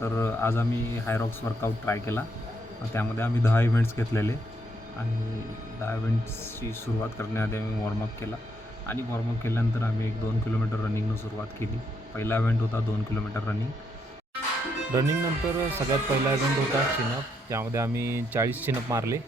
तर आज आम्ही हायरॉक्स वर्कआउट ट्राय केला. त्यामध्ये आम्ही 10 इव्हेंट्स घेतलेले आणि 10 इव्हेंट्सची सुरुवात करण्याआधी आम्ही वॉर्मअप केला आणि वॉर्मअप केल्यानंतर आम्ही 1-2 किलोमीटर रनिंगनं सुरुवात केली. पहिला इव्हेंट होता 2 किलोमीटर रनिंग. रनिंगनंतर सगळ्यात पहिला इव्हेंट होता चिनअप. त्यामध्ये आम्ही 40 चिनअप मारले.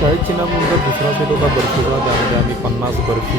चाळीस चिनअपनंतर दुसरा सेट होता बर्फीचा. त्यामध्ये आम्ही 50 बर्फी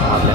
मारल्या.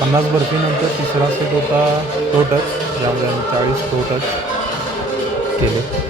50 बर्फीनंतर तिसरा सेट होता टो टच. त्यामध्ये आम्ही 40 टो टच केले.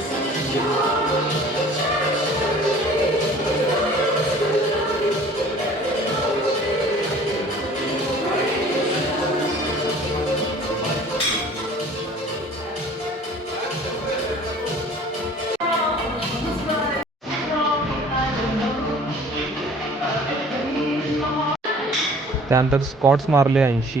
त्यानंतर स्क्वॉट्स मारले 80.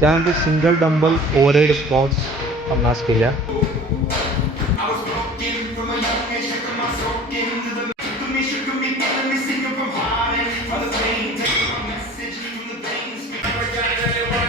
त्यानंतर सिंगल डंबल ओव्हरहेड स्क्वॉट्स 50 केल्या.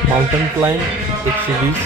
माउंटन क्लाइंब 120,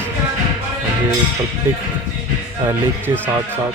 म्हणजे प्रत्येक लेगचे 60-60.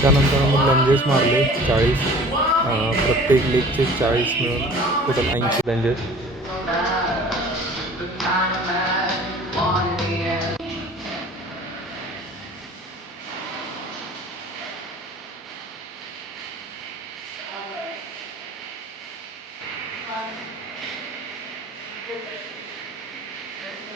त्यानंतर आम्ही लंजेस मारले 40, प्रत्येक लेगचे 40 मिळून टोटल 80 लंजेस.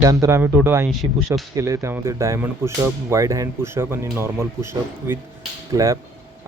त्यानंतर आम्ही टोटल 80 पुशअप्स केले. त्यामध्ये diamond pushup, wide hand pushup आणि नॉर्मल पुशअप विथ क्लॅप.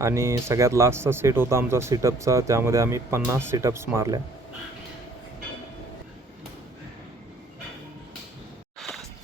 आणि सगळ्यात लास्टचा सेट होता आमचा सिटअपचा. त्यामध्ये आम्ही 50 सिटअप्स मारल्या.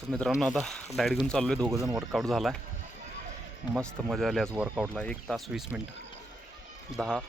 मित्रांनो, आता डाएट घेऊन चाललो आहे. दोघंजण. वर्कआउट झाला आहे. मस्त मजा आली आज वर्कआउटला. 1 तास 20 मिनटं 10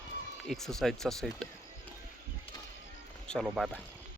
एक्सरसाइजचा सेट. चलो बाय बाय.